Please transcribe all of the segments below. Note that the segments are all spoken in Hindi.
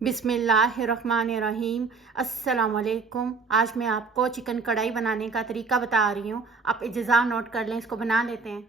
बिस्मिल्लाहिर्रहमानिर्रहीम। अस्सलाम वालेकुम। आज मैं आपको चिकन कढ़ाई बनाने का तरीका बता रही हूँ। आप इज्ज़ा नोट कर लें, इसको बना लेते हैं।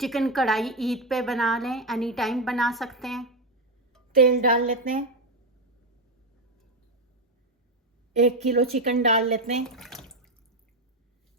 चिकन कढ़ाई ईद पे बना लें, एनी टाइम बना सकते हैं। तेल डाल लेते हैं, 1 किलो चिकन डाल लेते हैं।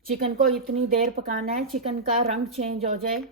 चिकन को इतनी देर पकाना है चिकन का रंग चेंज हो जाए।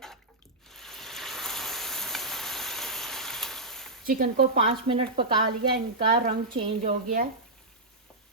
चिकन को 5 मिनट पका लिया, इनका रंग चेंज हो गया है।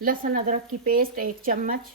लहसुन अदरक की पेस्ट 1 चम्मच,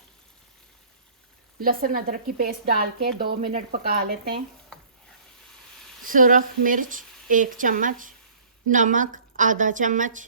लहसुन अदरक की पेस्ट डाल के 2 मिनट पका लेते हैं। सुरख मिर्च 1 चम्मच, नमक आधा चम्मच,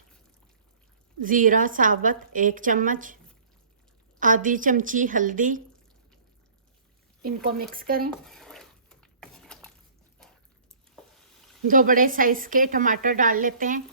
ज़ीरा साबुत 1 चम्मच, आधी चमची हल्दी। इनको मिक्स करें। 2 बड़े साइज के टमाटर डाल लेते हैं।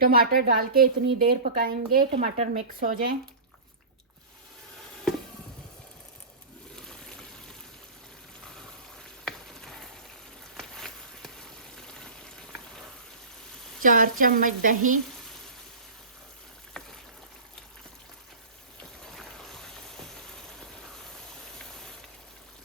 टमाटर डाल के इतनी देर पकाएंगे टमाटर मिक्स हो जाएं। चार चम्मच दही,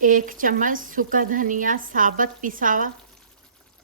1 चम्मच सूखा धनिया साबुत पिसा हुआ,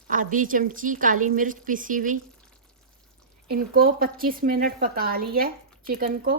आधी चमची काली मिर्च पिसी हुई। इनको 25 मिनट पका लिया चिकन को।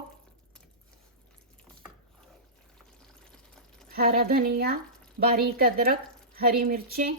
हरा धनिया, बारीक अदरक, हरी मिर्चें,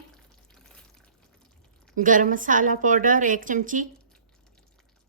गरम मसाला पाउडर 1 चमची,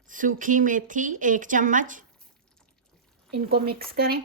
सूखी मेथी 1 चम्मच। इनको मिक्स करें।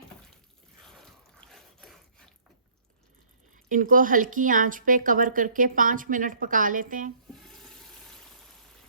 इनको हल्की आंच पे कवर करके 5 मिनट पका लेते हैं।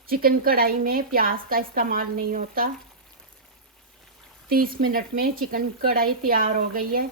चिकन कढ़ाई में प्याज का इस्तेमाल नहीं होता। 30 मिनट में चिकन कढ़ाई तैयार हो गई है।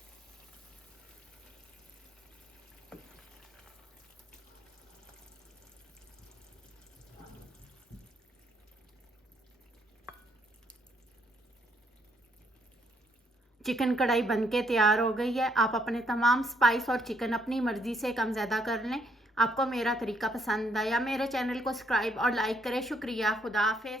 चिकन कढ़ाई बनके तैयार हो गई है। आप अपने तमाम स्पाइस और चिकन अपनी मर्ज़ी से कम ज़्यादा कर लें। आपको मेरा तरीका पसंद आया, मेरे चैनल को सब्सक्राइब और लाइक करें। शुक्रिया। खुदा हाफिज़।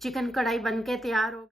चिकन कढ़ाई बनके तैयार हो